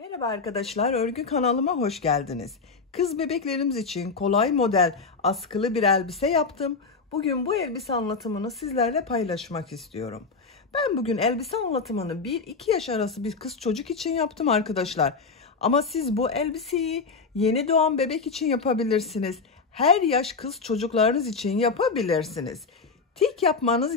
Merhaba arkadaşlar, örgü kanalıma hoş geldiniz. Kız bebeklerimiz için kolay model askılı bir elbise yaptım. Bugün bu elbise anlatımını sizlerle paylaşmak istiyorum. Ben bugün elbise anlatımını 1-2 yaş arası bir kız çocuk için yaptım arkadaşlar. Ama siz bu elbiseyi yeni doğan bebek için yapabilirsiniz. Her yaş kız çocuklarınız için yapabilirsiniz. Tek yapmanız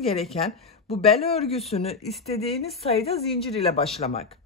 gereken bu bel örgüsünü istediğiniz sayıda zincir ile başlamak.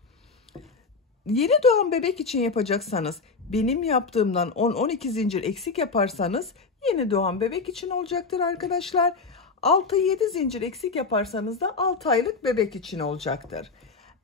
Yeni doğan bebek için yapacaksanız benim yaptığımdan 10-12 zincir eksik yaparsanız yeni doğan bebek için olacaktır arkadaşlar. 6-7 zincir eksik yaparsanız da 6 aylık bebek için olacaktır.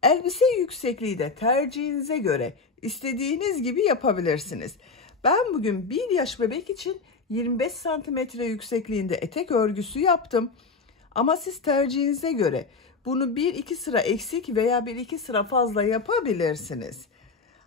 Elbise yüksekliği de tercihinize göre istediğiniz gibi yapabilirsiniz. Ben bugün 1 yaş bebek için 25 santimetre yüksekliğinde etek örgüsü yaptım. Ama siz tercihinize göre bunu 1-2 sıra eksik veya 1-2 sıra fazla yapabilirsiniz.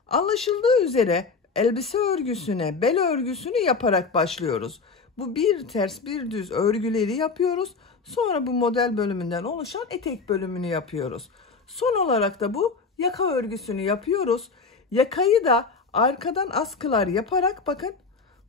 Anlaşıldığı üzere elbise örgüsüne bel örgüsünü yaparak başlıyoruz. Bu bir ters bir düz örgüleri yapıyoruz. Sonra bu model bölümünden oluşan etek bölümünü yapıyoruz. Son olarak da bu yaka örgüsünü yapıyoruz. Yakayı da arkadan askılar yaparak bakın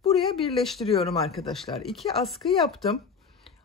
buraya birleştiriyorum arkadaşlar. 2 askı yaptım.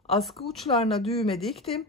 Askı uçlarına düğme diktim.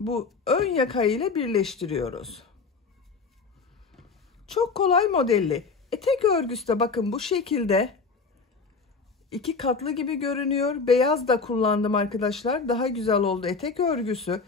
Bu ön yakayı ile birleştiriyoruz. Çok kolay modelli. Etek örgüsü de bakın bu şekilde 2 katlı gibi görünüyor. Beyaz da kullandım arkadaşlar. Daha güzel oldu etek örgüsü.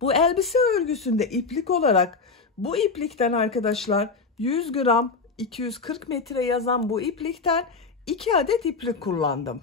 Bu elbise örgüsünde iplik olarak bu iplikten arkadaşlar 100 gram 240 metre yazan bu iplikten 2 adet iplik kullandım.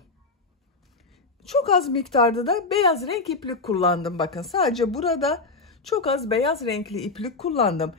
Çok az miktarda da beyaz renk iplik kullandım. Bakın sadece burada çok az beyaz renkli iplik kullandım.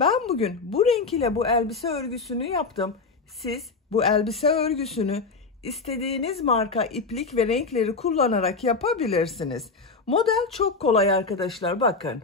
Ben bugün bu renk ile bu elbise örgüsünü yaptım. Siz bu elbise örgüsünü istediğiniz marka iplik ve renkleri kullanarak yapabilirsiniz. Model çok kolay arkadaşlar, bakın.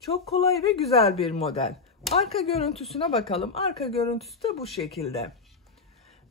Çok kolay ve güzel bir model. Arka görüntüsüne bakalım. Arka görüntüsü de bu şekilde.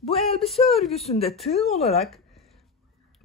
Bu elbise örgüsünde tığ olarak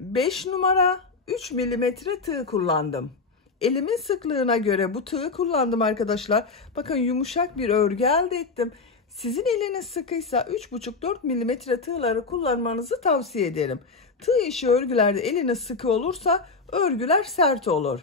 5 numara 3 milimetre tığ kullandım. Elimin sıklığına göre bu tığı kullandım arkadaşlar. Bakın yumuşak bir örgü elde ettim. Sizin eliniz sıkıysa 3,5-4 milimetre tığları kullanmanızı tavsiye ederim. Tığ işi örgülerde eliniz sıkı olursa örgüler sert olur.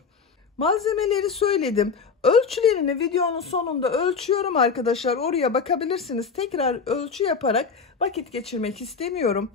Malzemeleri söyledim. Ölçülerini videonun sonunda ölçüyorum arkadaşlar. Oraya bakabilirsiniz. Tekrar ölçü yaparak vakit geçirmek istemiyorum.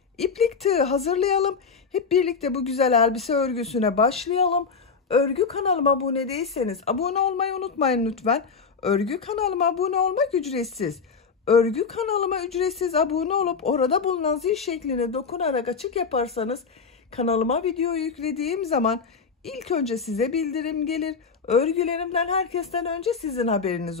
İplik tığı hazırlayalım. Hep birlikte bu güzel elbise örgüsüne başlayalım. Örgü kanalıma abone değilseniz abone olmayı unutmayın lütfen. Örgü kanalıma abone olmak ücretsiz. Örgü kanalıma ücretsiz abone olup orada bulunan zil şekline dokunarak açık yaparsanız kanalıma video yüklediğim zaman ilk önce size bildirim gelir. Örgülerimden herkesten önce sizin haberiniz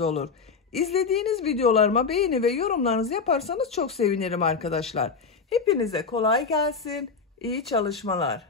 olur. İzlediğiniz videolarıma beğeni ve yorumlarınızı yaparsanız çok sevinirim arkadaşlar. Hepinize kolay gelsin. İyi çalışmalar.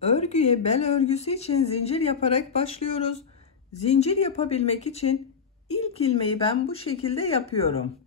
Örgüye bel örgüsü için zincir yaparak başlıyoruz. Zincir yapabilmek için ilk ilmeği ben bu şekilde yapıyorum.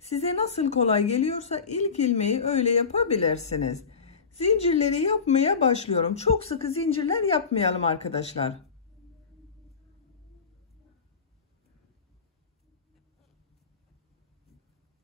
Size nasıl kolay geliyorsa ilk ilmeği öyle yapabilirsiniz. Zincirleri yapmaya başlıyorum. Çok sıkı zincirler yapmayalım arkadaşlar.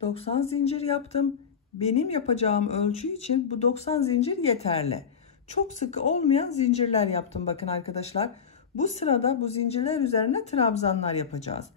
...90 zincir yaptım. Benim yapacağım ölçü için bu 90 zincir yeterli. Çok sıkı olmayan zincirler yaptım bakın arkadaşlar. Bu sırada bu zincirler üzerine trabzanlar yapacağız.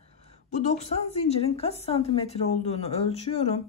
Bu 90 zincirin kaç santimetre olduğunu ölçüyorum.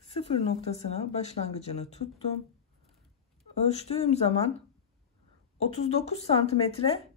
Sıfır noktasına başlangıcını tuttum. Ölçtüğüm zaman 39 santimetre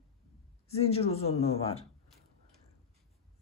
zincir uzunluğu var.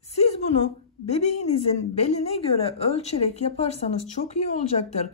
Siz bunu bebeğinizin beline göre ölçerek yaparsanız çok iyi olacaktır.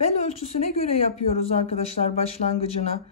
Bel ölçüsüne göre yapıyoruz arkadaşlar başlangıcına.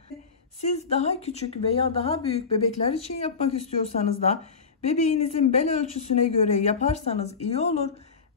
Siz daha küçük veya daha büyük bebekler için yapmak istiyorsanız da bebeğinizin bel ölçüsüne göre yaparsanız iyi olur.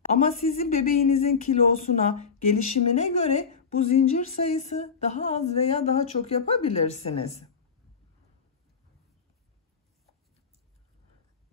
Ama sizin bebeğinizin kilosuna, gelişimine göre bu zincir sayısı daha az veya daha çok yapabilirsiniz.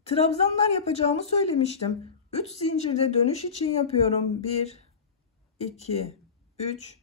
Trabzanlar yapacağımı söylemiştim. 3 zincirde dönüş için yapıyorum. 1 2, 3,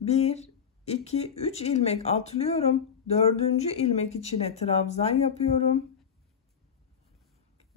1, 2, 3 ilmek atlıyorum. Dördüncü ilmek içine trabzan yapıyorum.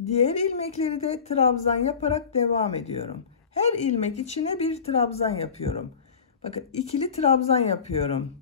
Diğer ilmekleri de trabzan yaparak devam ediyorum. Her ilmek içine bir trabzan yapıyorum. Bakın ikili trabzan yapıyorum.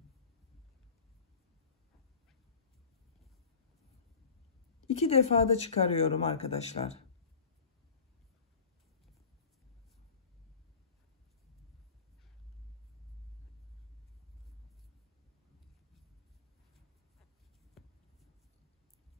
2 defa da çıkarıyorum arkadaşlar.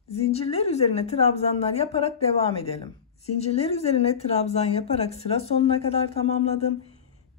Zincirler üzerine trabzanlar yaparak devam edelim. Zincirler üzerine trabzan yaparak sıra sonuna kadar tamamladım.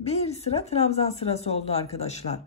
Bir sıra trabzan sırası oldu arkadaşlar.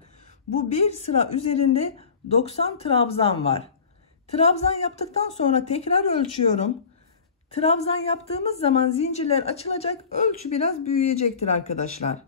Bu bir sıra üzerinde 90 trabzan var. Trabzan yaptıktan sonra tekrar ölçüyorum. Trabzan yaptığımız zaman zincirler açılacak, ölçü biraz büyüyecektir arkadaşlar.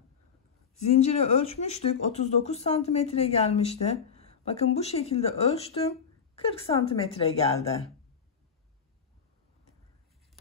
Zinciri ölçmüştük, 39 santimetre gelmişti. Bakın bu şekilde ölçtüm, 40 santimetre geldi.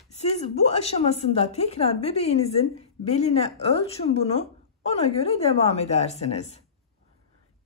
Siz bu aşamasında tekrar bebeğinizin beline ölçün bunu, ona göre devam edersiniz.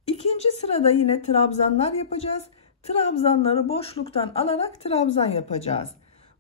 İkinci sırada yine trabzanlar yapacağız. Trabzanları boşluktan alarak trabzan yapacağız.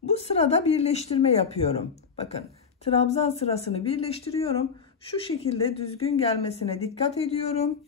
Bu sırada birleştirme yapıyorum. Bakın trabzan sırasını birleştiriyorum. Şu şekilde düzgün gelmesine dikkat ediyorum.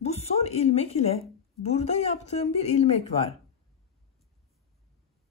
Bu son ilmek ile burada yaptığım bir ilmek var.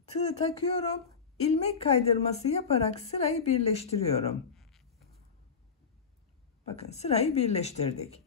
Tığ takıyorum. İlmek kaydırması yaparak sırayı birleştiriyorum. Bakın sırayı birleştirdik.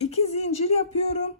2 zincir yapıyorum.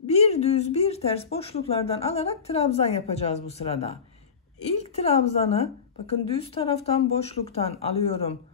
Bir düz bir ters boşluklardan alarak trabzan yapacağız bu sırada. İlk trabzanı bakın düz taraftan boşluktan alıyorum.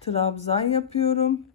Trabzan yapıyorum.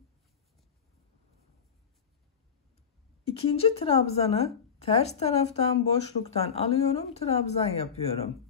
İkinci trabzanı ters taraftan boşluktan alıyorum. Trabzan yapıyorum.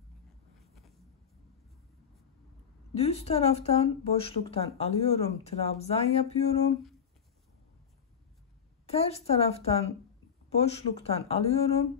Düz taraftan boşluktan alıyorum. Trabzan yapıyorum. Ters taraftan boşluktan alıyorum.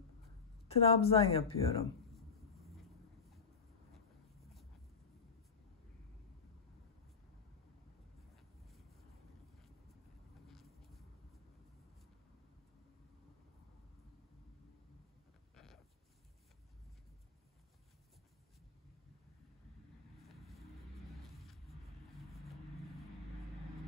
Trabzan yapıyorum.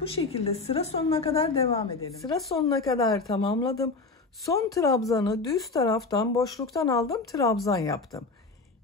Bu şekilde sıra sonuna kadar devam edelim. Sıra sonuna kadar tamamladım. Son trabzanı düz taraftan boşluktan aldım, trabzan yaptım.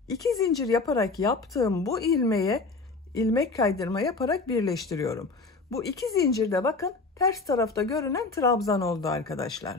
2 zincir yaparak yaptığım bu ilmeğe ilmek kaydırma yaparak birleştiriyorum. Bu 2 zincirde bakın ters tarafta görünen trabzan oldu arkadaşlar.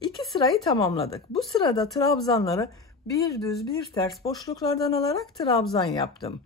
2 sırayı tamamladık. Bu sırada trabzanları bir düz bir ters boşluklardan alarak trabzan yaptım.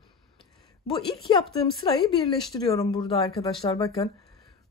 Bu ilk yaptığım sırayı birleştiriyorum burada arkadaşlar. Bakın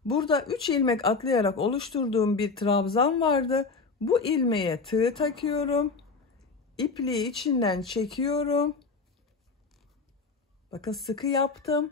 burada 3 ilmek atlayarak oluşturduğum bir trabzan vardı. Bu ilmeğe tığ takıyorum. İpliği içinden çekiyorum. Bakın sıkı yaptım.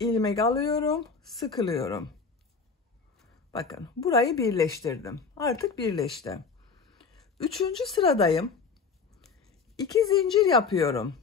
İlmek alıyorum, sıkılıyorum. Bakın burayı birleştirdim. Artık birleşti. 3. sıradayım. 2 zincir yapıyorum.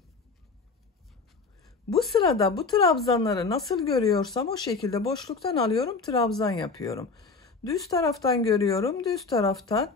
Bu sırada bu trabzanları nasıl görüyorsam o şekilde boşluktan alıyorum, trabzan yapıyorum. Düz taraftan görüyorum, düz taraftan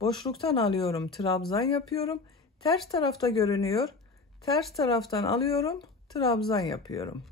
boşluktan alıyorum, trabzan yapıyorum. Ters tarafta görünüyor, ters taraftan alıyorum, trabzan yapıyorum.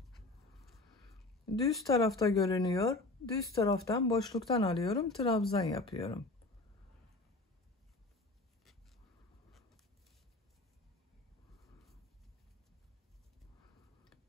Düz tarafta görünüyor, düz taraftan boşluktan alıyorum, trabzan yapıyorum.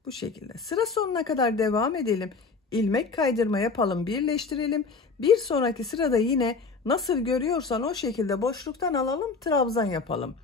Bu şekilde sıra sonuna kadar devam edelim. İlmek kaydırma yapalım, birleştirelim. Bir sonraki sırada yine nasıl görüyorsan o şekilde boşluktan alalım, trabzan yapalım.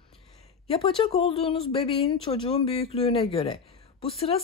Yapacak olduğunuz bebeğin, çocuğun büyüklüğüne göre bu sıra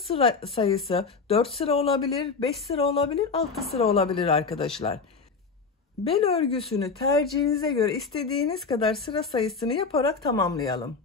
sayısı 4 sıra olabilir, 5 sıra olabilir, 6 sıra olabilir arkadaşlar. Bel örgüsünü tercihinize göre istediğiniz kadar sıra sayısını yaparak tamamlayalım.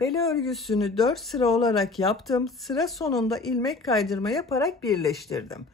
Bel örgüsünü 4 sıra olarak yaptım. Sıra sonunda ilmek kaydırma yaparak birleştirdim.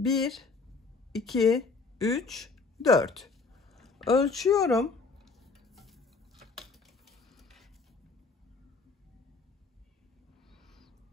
1, 2, 3, 4. Ölçüyorum.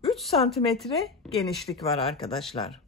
3 santimetre genişlik var arkadaşlar.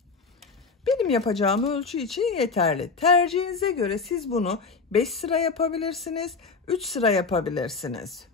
Benim yapacağım ölçü için yeterli. Tercihinize göre siz bunu 5 sıra yapabilirsiniz, 3 sıra yapabilirsiniz.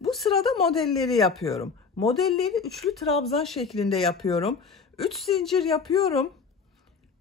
Bu sırada modelleri yapıyorum. Modelleri üçlü trabzan şeklinde yapıyorum. 3 zincir yapıyorum.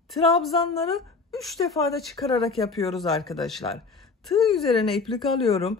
Trabzanları 3 defada çıkararak yapıyoruz arkadaşlar. Tığ üzerine iplik alıyorum.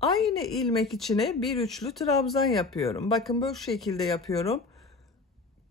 Aynı ilmek içine bir üçlü trabzan yapıyorum. Bakın böyle şekilde yapıyorum.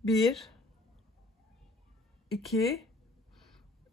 1 2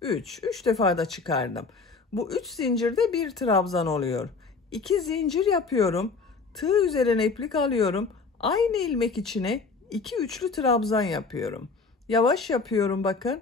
3 defada çıkardım. Bu 3 zincirde bir trabzan oluyor. 2 zincir yapıyorum. Tığ üzerine iplik alıyorum. Aynı ilmek içine 2 üçlü trabzan yapıyorum. Yavaş yapıyorum bakın.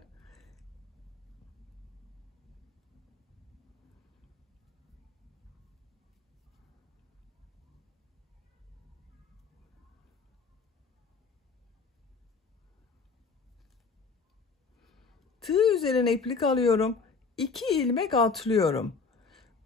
Tığ üzerine iplik alıyorum. 2 ilmek atlıyorum.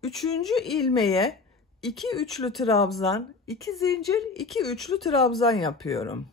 Üçüncü ilmeğe 2 üçlü trabzan, 2 zincir, 2 üçlü trabzan yapıyorum.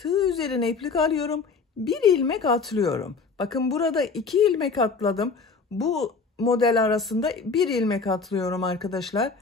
Tığ üzerine iplik alıyorum. Bir ilmek atlıyorum. Bakın burada 2 ilmek atladım. Bu model arasında bir ilmek atlıyorum arkadaşlar.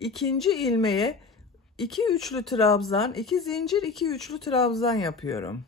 İkinci ilmeğe 2 üçlü trabzan, 2 zincir, 2 üçlü trabzan yapıyorum.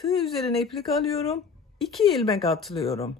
Tığ üzerine iplik alıyorum. 2 ilmek atlıyorum.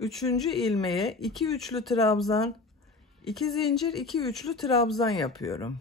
Üçüncü ilmeğe 2 üçlü trabzan, 2 zincir, 2 üçlü trabzan yapıyorum.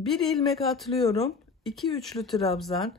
Bir ilmek atlıyorum. 2 üçlü trabzan,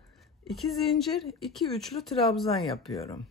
2 zincir, 2 üçlü trabzan yapıyorum.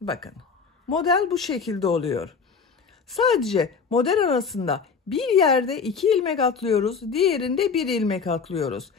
Bakın. Model bu şekilde oluyor. Sadece model arasında bir yerde 2 ilmek atlıyoruz, diğerinde bir ilmek atlıyoruz.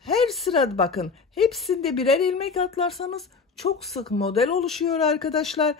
Her sırada bakın, hepsinde birer ilmek atlarsanız çok sık model oluşuyor arkadaşlar.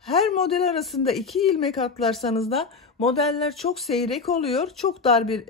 Her model arasında 2 ilmek atlarsanız da modeller çok seyrek oluyor. Çok dar bir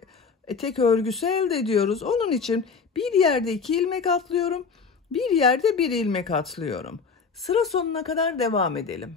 etek örgüsü elde ediyoruz. Onun için bir yerde 2 ilmek atlıyorum, bir yerde bir ilmek atlıyorum. Sıra sonuna kadar devam edelim.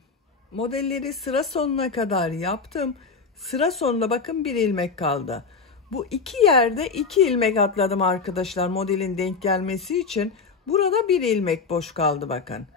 Modelleri sıra sonuna kadar yaptım. Sıra sonunda bakın bir ilmek kaldı. Bu iki yerde 2 ilmek atladım arkadaşlar modelin denk gelmesi için. Burada bir ilmek boş kaldı bakın.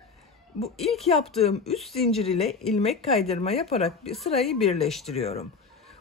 Bu ilk yaptığım üst zincir ile ilmek kaydırma yaparak bir sırayı birleştiriyorum.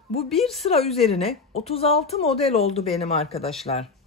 Bu bir sıra üzerine 36 model oldu benim arkadaşlar.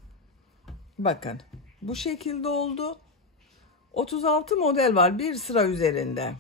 Bakın bu şekilde oldu. 36 model var bir sıra üzerinde.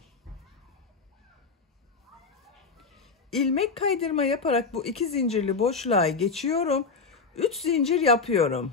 İlmek kaydırma yaparak bu 2 zincirli boşluğa geçiyorum. 3 zincir yapıyorum.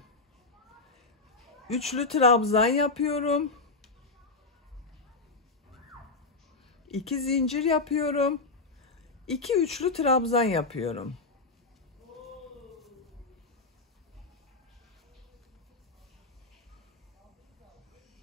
Üçlü trabzan yapıyorum. 2 zincir yapıyorum. 2 üçlü trabzan yapıyorum.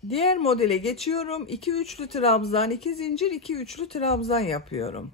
Diğer modele geçiyorum. 2 üçlü trabzan, 2 zincir, 2 üçlü trabzan yapıyorum.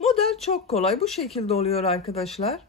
Model çok kolay. Bu şekilde oluyor arkadaşlar.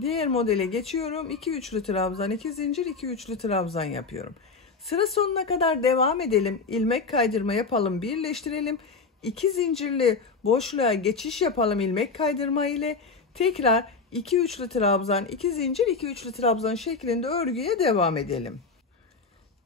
Diğer modele geçiyorum. 2 üçlü trabzan, 2 zincir, 2 üçlü trabzan yapıyorum. Sıra sonuna kadar devam edelim. İlmek kaydırma yapalım, birleştirelim. 2 zincirli boşluğa geçiş yapalım ilmek kaydırma ile. Tekrar 2 üçlü trabzan, 2 zincir, 2 üçlü trabzan şeklinde örgüye devam edelim.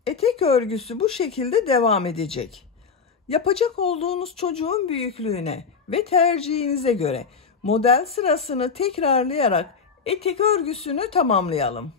Etek örgüsü bu şekilde devam edecek. Yapacak olduğunuz çocuğun büyüklüğüne ve tercihinize göre model sırasını tekrarlayarak etek örgüsünü tamamlayalım.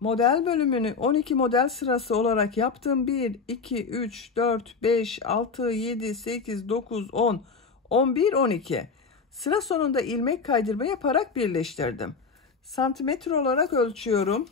Model bölümünü 12 model sırası olarak yaptım. 1, 2, 3, 4, 5, 6, 7, 8, 9, 10, 11, 12. Sıra sonunda ilmek kaydırma yaparak birleştirdim. Santimetre olarak ölçüyorum.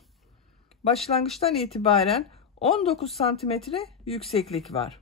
Başlangıçtan itibaren 19 santimetre yükseklik var.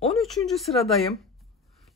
13. sıradayım.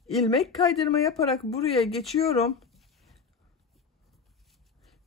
İlmek kaydırma yaparak buraya geçiyorum.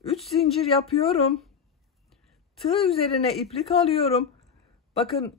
3 zincir yapıyorum. Tığ üzerine iplik alıyorum. Bakın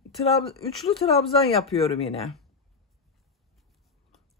üçlü trabzan yapıyorum yine.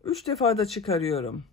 3 defa da çıkarıyorum.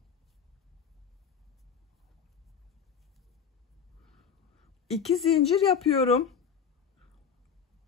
2 zincir yapıyorum.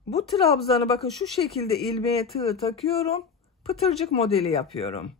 Bu trabzanı bakın şu şekilde ilmeğe tığ takıyorum. Pıtırcık modeli yapıyorum.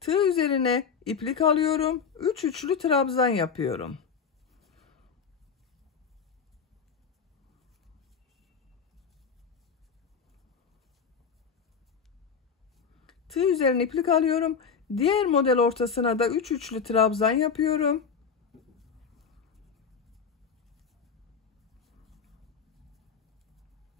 Tığ üzerine iplik alıyorum. 3 üçlü trabzan yapıyorum. Tığ üzerine iplik alıyorum. Diğer model ortasına da 3 üçlü trabzan yapıyorum.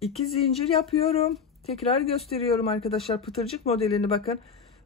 İki zincir yapıyorum. Tekrar gösteriyorum arkadaşlar pıtırcık modelini bakın.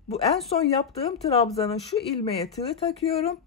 Bu en son yaptığım trabzanın şu ilmeğe tığ takıyorum.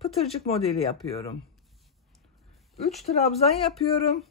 Pıtırcık modeli yapıyorum. 3 trabzan yapıyorum.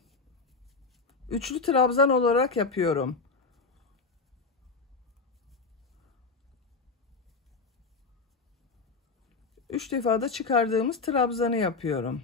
Üçlü trabzan olarak yapıyorum. Üç defa da çıkardığımız trabzanı yapıyorum.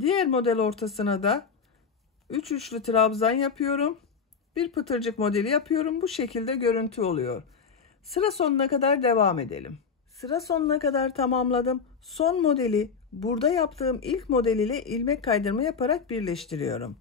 Diğer model ortasına da 3 üçlü trabzan yapıyorum. Bir pıtırcık modeli yapıyorum. Bu şekilde görüntü oluyor. Sıra sonuna kadar devam edelim. Sıra sonuna kadar tamamladım. Son modeli burada yaptığım ilk model ile ilmek kaydırma yaparak birleştiriyorum.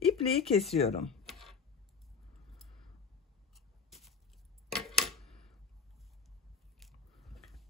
İpliği kesiyorum.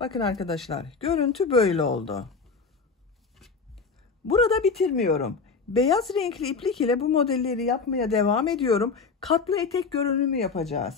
Bakın arkadaşlar, görüntü böyle oldu. Burada bitirmiyorum. Beyaz renkli iplik ile bu modelleri yapmaya devam ediyorum. Katlı etek görünümü yapacağız.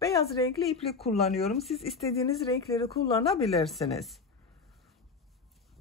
Beyaz renkli iplik kullanıyorum. Siz istediğiniz renkleri kullanabilirsiniz.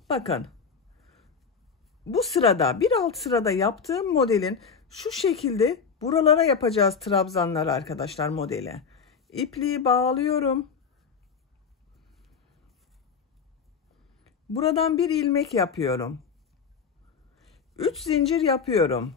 Bakın. Bu sırada bir alt sırada yaptığım modelin şu şekilde buralara yapacağız trabzanları arkadaşlar modeli. İpliği bağlıyorum. Buradan bir ilmek yapıyorum. 3 zincir yapıyorum.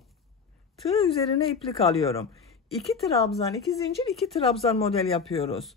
Tığ üzerine iplik alıyorum. 2 trabzan, 2 zincir, 2 trabzan model yapıyoruz.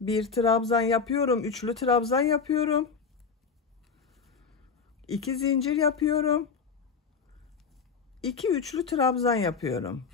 Bir trabzan yapıyorum, üçlü trabzan yapıyorum. 2 zincir yapıyorum. 2 üçlü trabzan yapıyorum.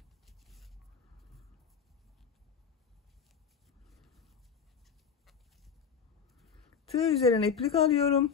Tığ üzerine iplik alıyorum.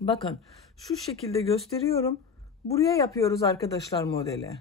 Bakın şu şekilde gösteriyorum. Buraya yapıyoruz arkadaşlar modeli.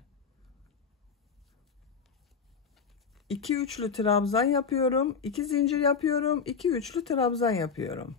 2 üçlü trabzan yapıyorum. 2 zincir yapıyorum. 2 üçlü trabzan yapıyorum.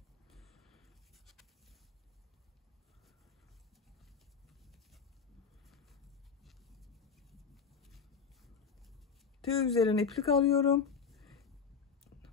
Tığ üzerine iplik alıyorum.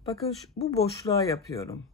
Bakın bu boşluğa yapıyorum.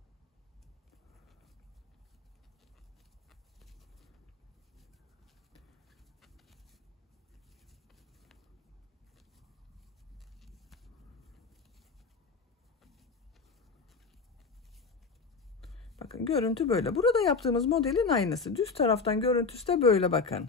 Bakın görüntü böyle. Burada yaptığımız modelin aynısı. Düz taraftan görüntüsü de böyle bakın.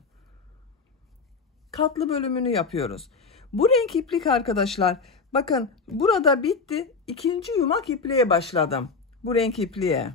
Katlı bölümünü yapıyoruz. Bu renk iplik arkadaşlar. Bakın burada bitti. İkinci yumak ipliğe başladım. Bu renk ipliğe.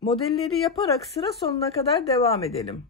Modelleri yaparak sıra sonuna kadar devam edelim.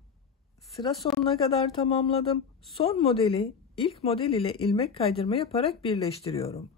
Sıra sonuna kadar tamamladım. Son modeli ilk model ile ilmek kaydırma yaparak birleştiriyorum.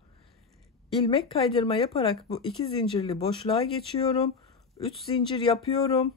İlmek kaydırma yaparak bu iki zincirli boşluğa geçiyorum. 3 zincir yapıyorum.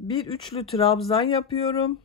Bir üçlü trabzan yapıyorum.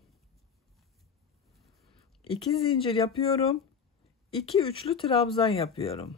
2 zincir yapıyorum. 2 üçlü trabzan yapıyorum.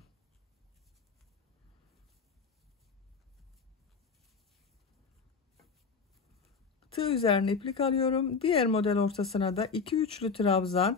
Tığ üzerine iplik alıyorum. Diğer model ortasına da 2 üçlü trabzan,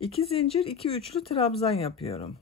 2 zincir, 2 üçlü trabzan yapıyorum.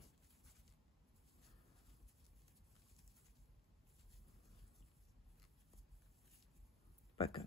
Bakın.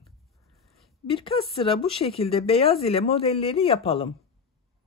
Birkaç sıra bu şekilde beyaz ile modelleri yapalım.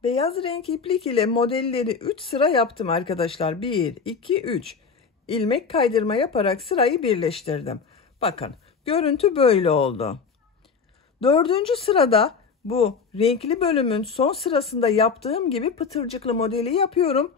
Beyaz renk iplik ile modelleri 3 sıra yaptım arkadaşlar. 1, 2, 3. İlmek kaydırma yaparak sırayı birleştirdim. Bakın görüntü böyle oldu. 4. sırada bu renkli bölümün son sırasında yaptığım gibi pıtırcıklı modeli yapıyorum.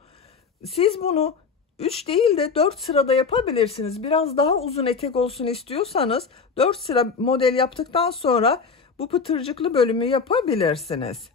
Siz bunu 3 değil de 4 sırada yapabilirsiniz. Biraz daha uzun etek olsun istiyorsanız 4 sıra model yaptıktan sonra bu pıtırcıklı bölümü yapabilirsiniz.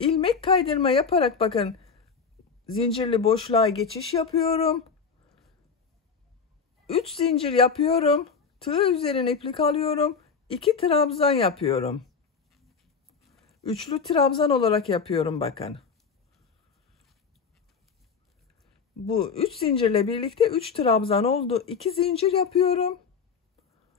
İlmek kaydırma yaparak bakın zincirli boşluğa geçiş yapıyorum. 3 zincir yapıyorum. Tığ üzerine iplik alıyorum. 2 trabzan yapıyorum. Üçlü trabzan olarak yapıyorum bakın. Bu 3 zincirle birlikte 3 trabzan oldu. 2 zincir yapıyorum.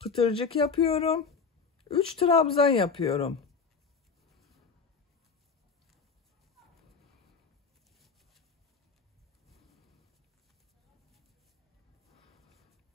Pıtırcık yapıyorum. 3 trabzan yapıyorum.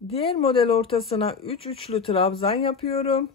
Diğer model ortasına 3 üçlü trabzan yapıyorum.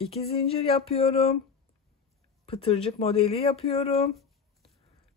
İki zincir yapıyorum. Pıtırcık modeli yapıyorum.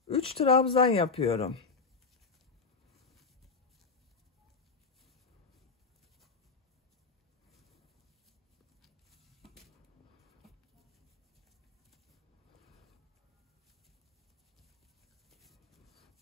3 trabzan yapıyorum.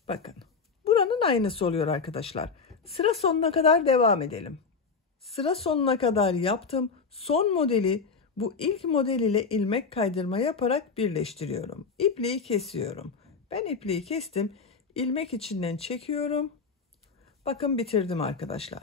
Bakın. Buranın aynısı oluyor arkadaşlar. Sıra sonuna kadar devam edelim. Sıra sonuna kadar yaptım. Son modeli bu ilk model ile ilmek kaydırma yaparak birleştiriyorum. İpliği kesiyorum. Ben ipliği kestim. İlmek içinden çekiyorum. Bakın bitirdim arkadaşlar.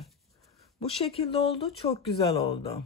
Bu şekilde oldu. Çok güzel oldu.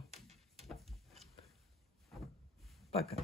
Bakın.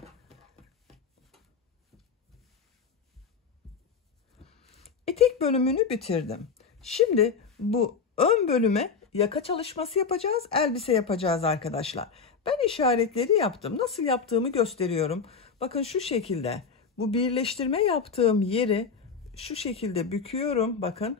Etek bölümünü bitirdim. Şimdi bu ön bölüme yaka çalışması yapacağız. Elbise yapacağız arkadaşlar. Ben işaretleri yaptım. Nasıl yaptığımı gösteriyorum. Bakın şu şekilde. Bu birleştirme yaptığım yeri şu şekilde büküyorum. Bakın.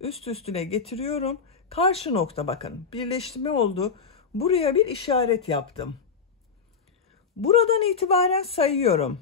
Üst üstüne getiriyorum. Karşı nokta bakın. Birleştirme oldu. Buraya bir işaret yaptım. Buradan itibaren sayıyorum.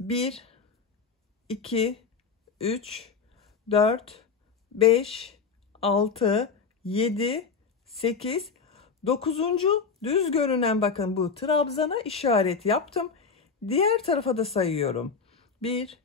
1, 2, 3, 4, 5, 6, 7, 8, 9. düz görünen bakın bu trabzana işaret yaptım. Diğer tarafa da sayıyorum. 1,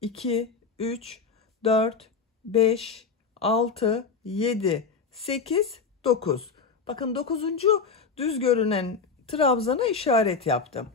2, 3, 4, 5, 6, 7, 8, 9. Bakın 9. düz görünen trabzana işaret yaptım.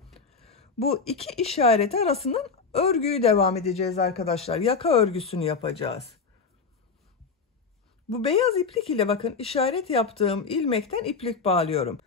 Bu iki işaret arasından örgüyü devam edeceğiz arkadaşlar. Yaka örgüsünü yapacağız. Bu beyaz iplik ile bakın işaret yaptığım ilmekten iplik bağlıyorum.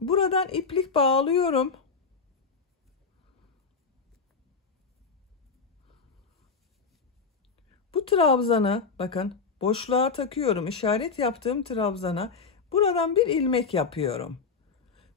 Buradan iplik bağlıyorum. Bu trabzanı bakın boşluğa takıyorum. İşaret yaptığım trabzana buradan bir ilmek yapıyorum.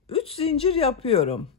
3 zincir yapıyorum.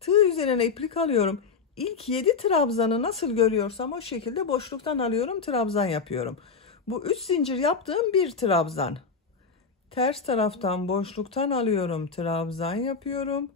Tığ üzerine iplik alıyorum. İlk 7 trabzanı nasıl görüyorsam o şekilde boşluktan alıyorum, trabzan yapıyorum. Bu 3 zincir yaptığım bir trabzan. Ters taraftan boşluktan alıyorum, trabzan yapıyorum.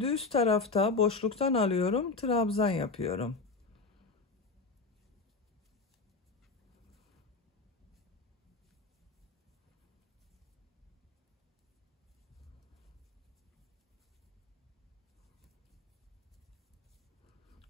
Düz tarafta boşluktan alıyorum, trabzan yapıyorum.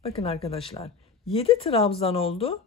Bakın arkadaşlar 7 trabzan oldu.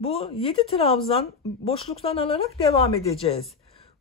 Bu 7 trabzan boşluktan alarak devam edeceğiz.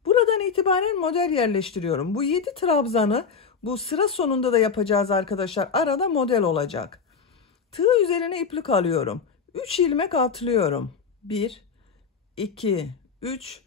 Buradan itibaren model yerleştiriyorum. Bu 7 trabzanı bu sıra sonunda da yapacağız arkadaşlar. Arada model olacak. Tığ üzerine iplik alıyorum. 3 ilmek atlıyorum. 1, 2, 3,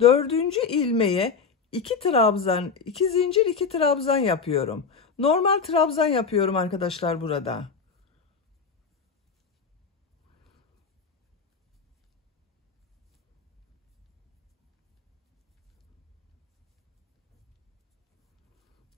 4. ilmeğe 2 trabzan, 2 zincir, 2 trabzan yapıyorum. Normal trabzan yapıyorum arkadaşlar burada.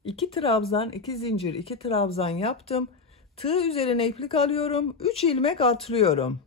İki trabzan, iki zincir, iki trabzan yaptım. Tığ üzerine iplik alıyorum. 3 ilmek atlıyorum.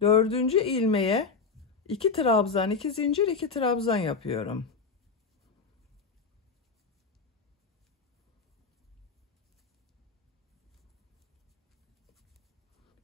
Dördüncü ilmeğe 2 trabzan, 2 zincir, 2 trabzan yapıyorum.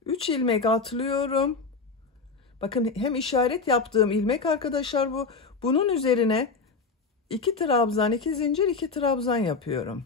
Üç ilmek atlıyorum. Bakın hem işaret yaptığım ilmek arkadaşlar bu. Bunun üzerine 2 trabzan, 2 zincir, 2 trabzan yapıyorum.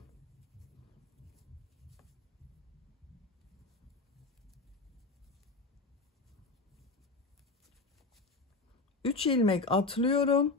Üç ilmek atlıyorum.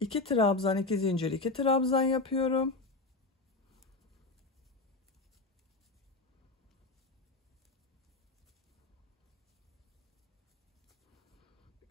2 trabzan, 2 zincir, 2 trabzan yapıyorum.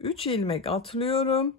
Üç ilmek atlıyorum.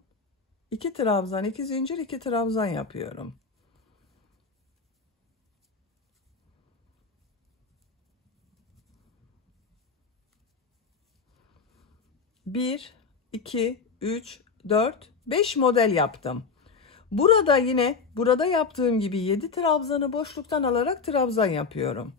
2 trabzan, 2 zincir, 2 trabzan yapıyorum. Bir, 2, 3, 4, 5 model yaptım. Burada yine burada yaptığım gibi 7 trabzanı boşluktan alarak trabzan yapıyorum.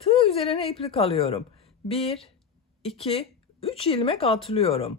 Tığ üzerine iplik alıyorum. 1, 2, 3 ilmek atlıyorum.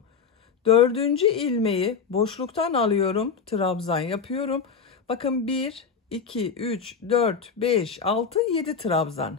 Dördüncü ilmeği boşluktan alıyorum. Trabzan yapıyorum. Bakın 1, 2, 3, 4, 5, 6, 7 trabzan.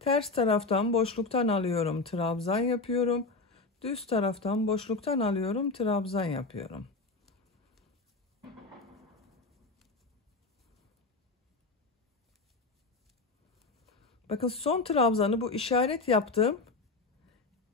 Ters taraftan boşluktan alıyorum. Trabzan yapıyorum. Düz taraftan boşluktan alıyorum. Trabzan yapıyorum. Bakın son trabzanı bu işaret yaptığım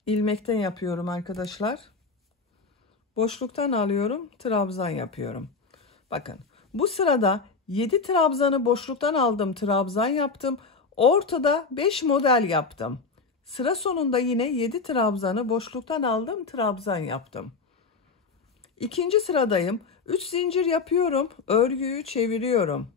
ilmekten yapıyorum arkadaşlar. Boşluktan alıyorum, trabzan yapıyorum. Bakın bu sırada 7 trabzanı boşluktan aldım, trabzan yaptım. Ortada 5 model yaptım. Sıra sonunda yine 7 trabzanı boşluktan aldım, trabzan yaptım. İkinci sıradayım. 3 zincir yapıyorum, örgüyü çeviriyorum.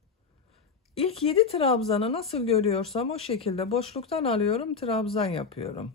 İlk 7 trabzanı nasıl görüyorsam o şekilde boşluktan alıyorum, trabzan yapıyorum.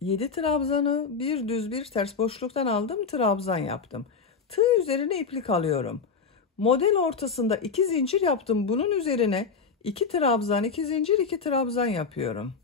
Yedi trabzanı bir düz bir ters boşluktan aldım, trabzan yaptım. Tığ üzerine iplik alıyorum. Model ortasında 2 zincir yaptım. Bunun üzerine 2 trabzan, 2 zincir, 2 trabzan yapıyorum.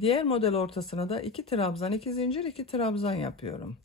Diğer model ortasına da 2 trabzan, 2 zincir, 2 trabzan yapıyorum.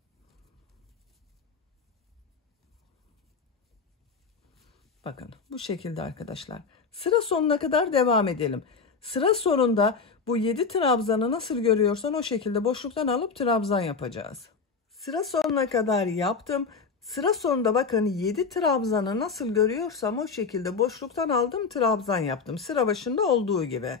Bakın bu şekilde arkadaşlar. Sıra sonuna kadar devam edelim. Sıra sonunda bu 7 trabzanı nasıl görüyorsan o şekilde boşluktan alıp trabzan yapacağız. Sıra sonuna kadar yaptım. Sıra sonunda bakın 7 trabzanı nasıl görüyorsam o şekilde boşluktan aldım, trabzan yaptım. Sıra başında olduğu gibi.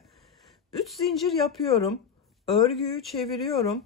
3 zincir yapıyorum. Örgüyü çeviriyorum.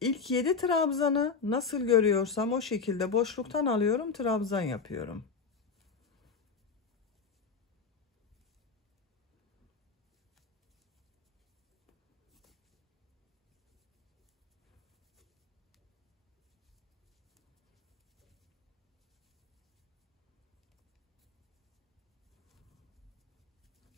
İlk 7 trabzanı nasıl görüyorsam o şekilde boşluktan alıyorum, trabzan yapıyorum.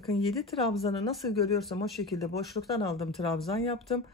Bakın 7 trabzanı nasıl görüyorsam o şekilde boşluktan aldım, trabzan yaptım.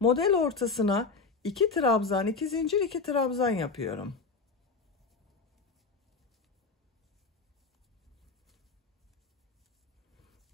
Model ortasına 2 trabzan, 2 zincir, 2 trabzan yapıyorum.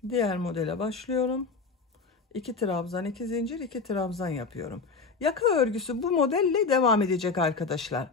Diğer modele başlıyorum. 2 trabzan, 2 zincir, 2 trabzan yapıyorum. Yaka örgüsü bu modelle devam edecek arkadaşlar.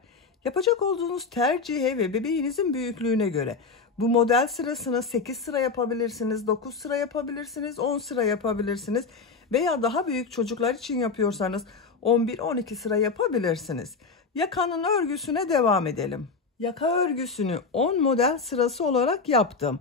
Yapacak olduğunuz tercihe ve bebeğinizin büyüklüğüne göre bu model sırasını 8 sıra yapabilirsiniz, 9 sıra yapabilirsiniz, 10 sıra yapabilirsiniz veya daha büyük çocuklar için yapıyorsanız 11-12 sıra yapabilirsiniz. Yakanın örgüsüne devam edelim. Yaka örgüsünü 10 model sırası olarak yaptım.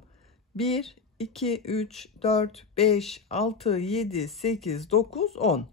1, 2, 3, 4, 5, 6, 7, 8, 9, 10.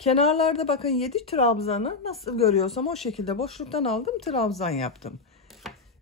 Kenarlarda bakın 7 trabzanı nasıl görüyorsam o şekilde boşluktan aldım, trabzan yaptım.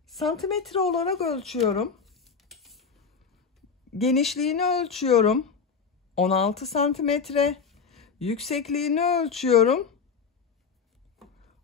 Santimetre olarak ölçüyorum. Genişliğini ölçüyorum. 16 santimetre. Yüksekliğini ölçüyorum.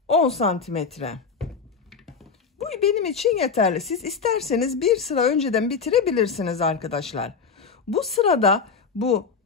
10 santimetre. Bu benim için yeterli. Siz isterseniz bir sıra önceden bitirebilirsiniz arkadaşlar. Bu sırada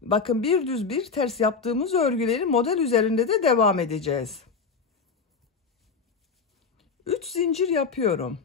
bakın bir düz bir ters yaptığımız örgüleri model üzerinde de devam edeceğiz. 3 zincir yapıyorum.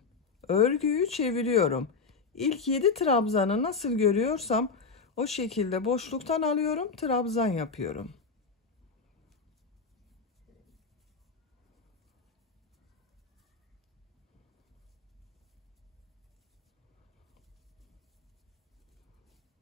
Örgüyü çeviriyorum. İlk 7 trabzanı nasıl görüyorsam o şekilde boşluktan alıyorum, trabzan yapıyorum.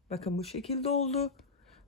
Bakın bu şekilde oldu.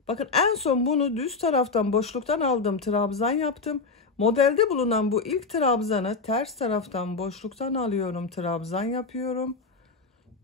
Bakın en son bunu düz taraftan boşluktan aldım, trabzan yaptım. Modelde bulunan bu ilk trabzanı ters taraftan boşluktan alıyorum, trabzan yapıyorum.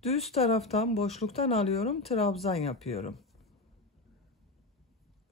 Düz taraftan boşluktan alıyorum, trabzan yapıyorum.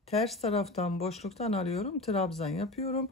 Ters taraftan boşluktan alıyorum, trabzan yapıyorum.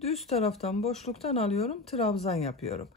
Düz taraftan boşluktan alıyorum, trabzan yapıyorum.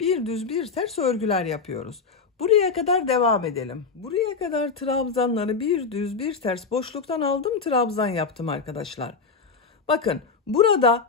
Bir düz bir ters örgüler yapıyoruz. Buraya kadar devam edelim. Buraya kadar trabzanları bir düz bir ters boşluktan aldım, trabzan yaptım arkadaşlar. Bakın burada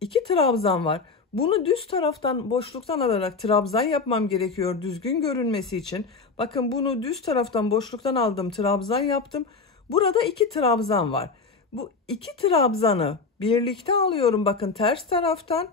2 trabzan var. Bunu düz taraftan boşluktan alarak trabzan yapmam gerekiyor düzgün görünmesi için. Bakın bunu düz taraftan boşluktan aldım, trabzan yaptım. Burada 2 trabzan var. Bu 2 trabzanı birlikte alıyorum. Bakın ters taraftan,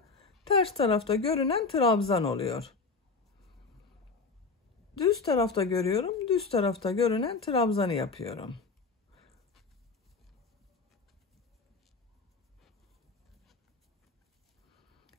ters tarafta görünen trabzan oluyor. Düz tarafta görüyorum, düz tarafta görünen trabzanı yapıyorum.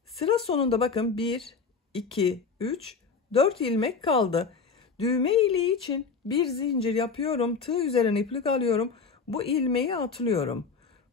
Sıra sonunda bakın 1, 2, 3, 4 ilmek kaldı. Düğme iliği için bir zincir yapıyorum. Tığ üzerine iplik alıyorum. Bu ilmeği atlıyorum.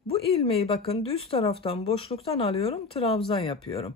Bu ilmeği bakın düz taraftan boşluktan alıyorum. Trabzan yapıyorum.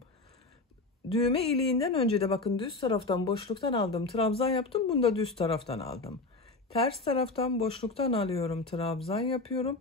Düğme iliğinden önce de bakın düz taraftan boşluktan aldım. Trabzan yaptım. Bunu da düz taraftan aldım. Ters taraftan boşluktan alıyorum. Trabzan yapıyorum.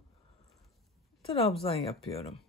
Trabzan yapıyorum.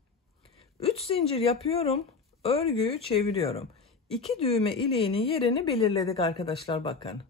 3 zincir yapıyorum. Örgüyü çeviriyorum. 2 düğme iliğinin yerini belirledik arkadaşlar bakın.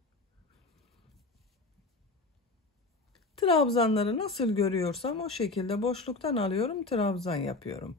Trabzanları nasıl görüyorsam o şekilde boşluktan alıyorum, trabzan yapıyorum.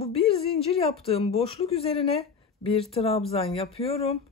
Bu bir zincir yaptığım boşluk üzerine bir trabzan yapıyorum.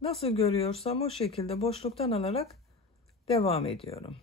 Nasıl görüyorsam o şekilde boşluktan alarak devam ediyorum.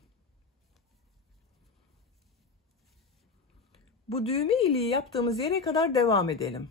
Bu düğme iliği yaptığımız yere kadar devam edelim.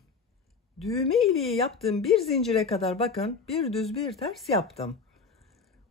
Düğme iliği yaptığım bir zincire kadar bakın bir düz bir ters yaptım.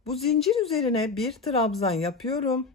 Bu zincir üzerine bir trabzan yapıyorum.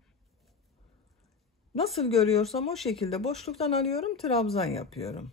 Nasıl görüyorsam o şekilde boşluktan alıyorum, trabzan yapıyorum.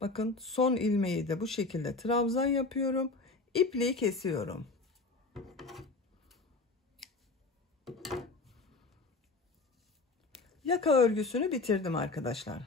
Bakın son ilmeği de bu şekilde trabzan yapıyorum. İpliği kesiyorum. Yaka örgüsünü bitirdim arkadaşlar.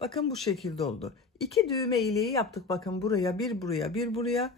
Bakın bu şekilde oldu. 2 düğme iliği yaptık. Bakın buraya bir buraya bir buraya.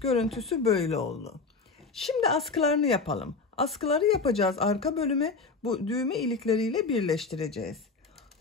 Görüntüsü böyle oldu. Şimdi askılarını yapalım. Askıları yapacağız. Arka bölüme bu düğme ilikleriyle birleştireceğiz.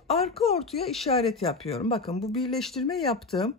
Arka ortaya işaret yapıyorum. Bakın bu birleştirme yaptığım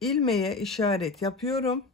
ilmeğe işaret yapıyorum.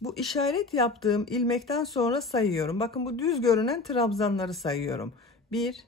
Bu işaret yaptığım ilmekten sonra sayıyorum. Bakın bu düz görünen trabzanları sayıyorum. 1,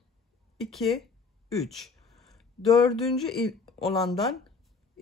2, 3. Dördüncü olandan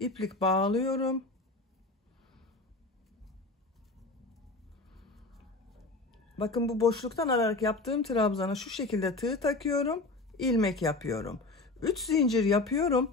iplik bağlıyorum. Bakın bu boşluktan alarak yaptığım trabzana şu şekilde tığ takıyorum. İlmek yapıyorum. 3 zincir yapıyorum.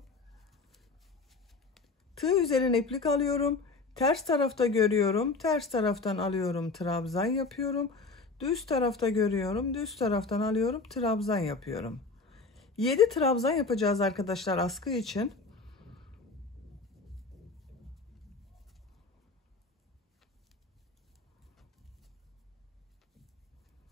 Tığ üzerine iplik alıyorum. Ters tarafta görüyorum. Ters taraftan alıyorum. Trabzan yapıyorum. Düz tarafta görüyorum. Düz taraftan alıyorum. Trabzan yapıyorum. 7 trabzan yapacağız arkadaşlar askı için.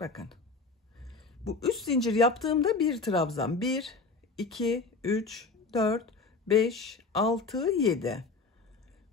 Bakın. Bu 3 zincir yaptığımda bir trabzan. 1, 2, 3, 4, 5, 6, 7.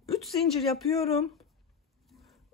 3 zincir yapıyorum.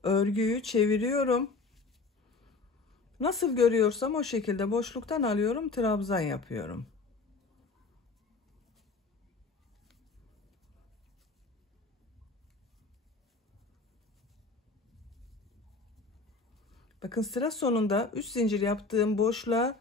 Örgüyü çeviriyorum. Nasıl görüyorsam o şekilde boşluktan alıyorum, trabzan yapıyorum. Bakın sıra sonunda 3 zincir yaptığım boşluğa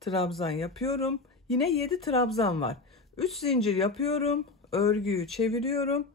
trabzan yapıyorum. Yine 7 trabzan var. 3 zincir yapıyorum. Örgüyü çeviriyorum.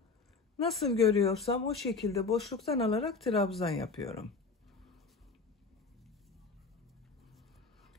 Nasıl görüyorsam o şekilde boşluktan alarak trabzan yapıyorum.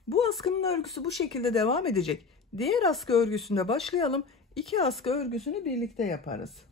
Bu askının örgüsü bu şekilde devam edecek. Diğer askı örgüsünde başlayalım. 2 askı örgüsünü birlikte yaparız.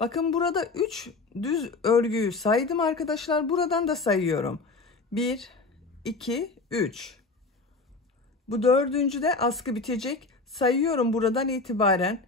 Bakın burada 3 düz örgüyü saydım arkadaşlar. Buradan da sayıyorum. 1, 2, 3. Bu dördüncü de askı bitecek. Sayıyorum buradan itibaren.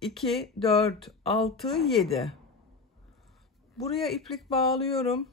2, 4, 6, 7. Buraya iplik bağlıyorum.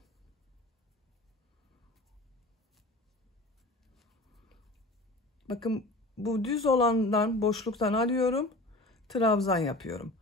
Bakın bu düz olandan boşluktan alıyorum. Trabzan yapıyorum.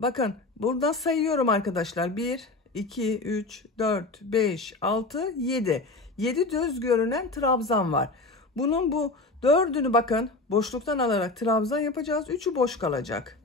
Bakın burada sayıyorum arkadaşlar. 1, 2, 3, 4, 5, 6, 7. 7 düz görünen trabzan var. Bunun bu dördünü bakın boşluktan alarak trabzan yapacağız. 3'ü boş kalacak.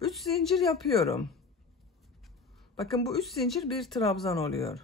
3 zincir yapıyorum. Bakın bu 3 zincir bir trabzan oluyor.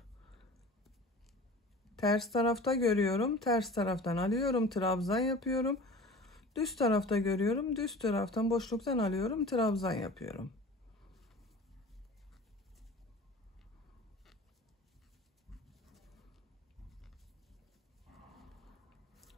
Ters tarafta görüyorum. Ters taraftan alıyorum. Trabzan yapıyorum. Düz tarafta görüyorum. Düz taraftan boşluktan alıyorum. Trabzan yapıyorum.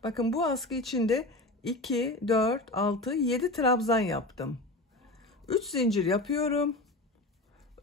Bakın bu askı içinde 2, 4, 6, 7 trabzan yaptım. 3 zincir yapıyorum.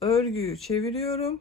Örgüyü çeviriyorum.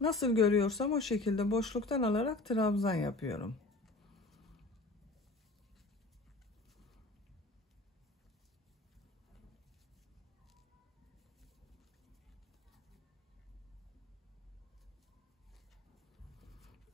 Nasıl görüyorsam o şekilde boşluktan alarak trabzan yapıyorum.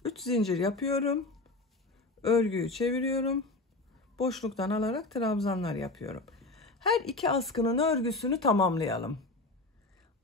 Üç zincir yapıyorum. Örgüyü çeviriyorum. Boşluktan alarak trabzanlar yapıyorum. Her iki askının örgüsünü tamamlayalım.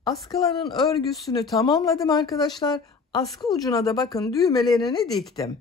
Askıların örgüsünü tamamladım arkadaşlar. Askı ucuna da bakın düğmelerini diktim.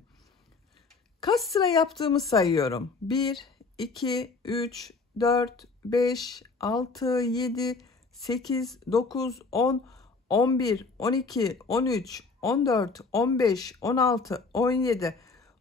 Kaç sıra yaptığımı sayıyorum. 1, 2, 3, 4, 5, 6, 7, 8, 9, 10, 11, 12, 13, 14, 15, 16, 17,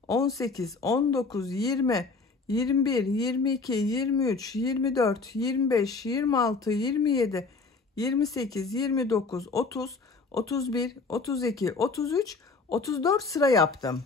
18, 19, 20, 21, 22, 23, 24, 25, 26, 27, 28, 29, 30, 31, 32, 33, 34 sıra yaptım.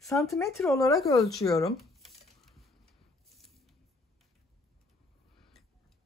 Santimetre olarak ölçüyorum.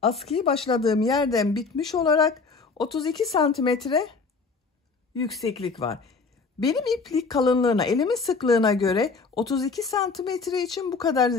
Askıyı başladığım yerden bitmiş olarak 32 santimetre yükseklik var. Benim iplik kalınlığına, elimin sıklığına göre 32 santimetre için bu kadar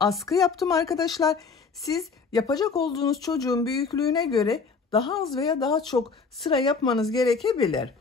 askı yaptım arkadaşlar. Siz yapacak olduğunuz çocuğun büyüklüğüne göre daha az veya daha çok sıra yapmanız gerekebilir.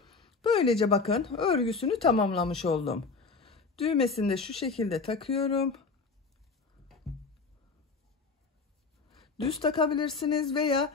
Böylece bakın örgüsünü tamamlamış oldum. Düğmesini de şu şekilde takıyorum. Düz takabilirsiniz veya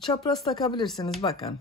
çapraz takabilirsiniz. Bakın.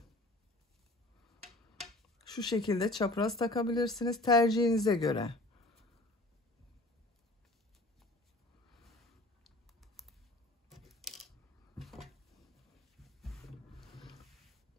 Şu şekilde çapraz takabilirsiniz tercihinize göre.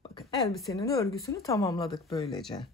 Bakın elbisenin örgüsünü tamamladık böylece.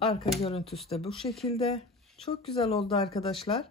Arka görüntüsü de bu şekilde. Çok güzel oldu arkadaşlar.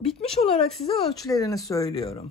Bitmiş olarak size ölçülerini söylüyorum.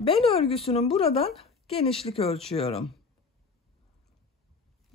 Bel örgüsünün buradan genişlik ölçüyorum.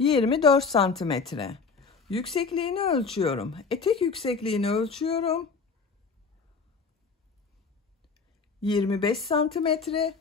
24 santimetre. Yüksekliğini ölçüyorum. Etek yüksekliğini ölçüyorum. 25 santimetre.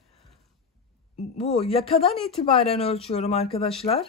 Bu yakadan itibaren ölçüyorum arkadaşlar.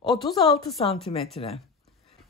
36 santimetre.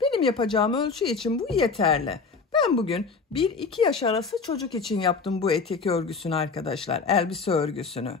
Benim yapacağım ölçü için bu yeterli. Ben bugün 1-2 yaş arası çocuk için yaptım bu etek örgüsünü arkadaşlar. Elbise örgüsünü.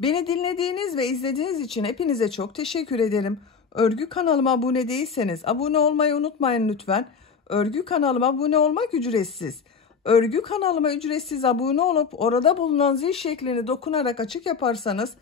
Beni dinlediğiniz ve izlediğiniz için hepinize çok teşekkür ederim. Örgü kanalıma abone değilseniz abone olmayı unutmayın lütfen. Örgü kanalıma abone olmak ücretsiz. Örgü kanalıma ücretsiz abone olup orada bulunan zil şeklini dokunarak açık yaparsanız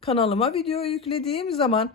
kanalıma video yüklediğim zaman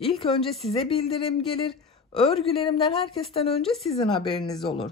ilk önce size bildirim gelir. Örgülerimden herkesten önce sizin haberiniz olur.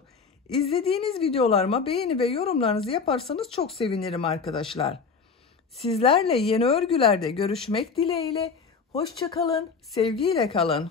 İzlediğiniz videolarıma beğeni ve yorumlarınızı yaparsanız çok sevinirim arkadaşlar. Sizlerle yeni örgülerde görüşmek dileğiyle. Hoşça kalın, sevgiyle kalın.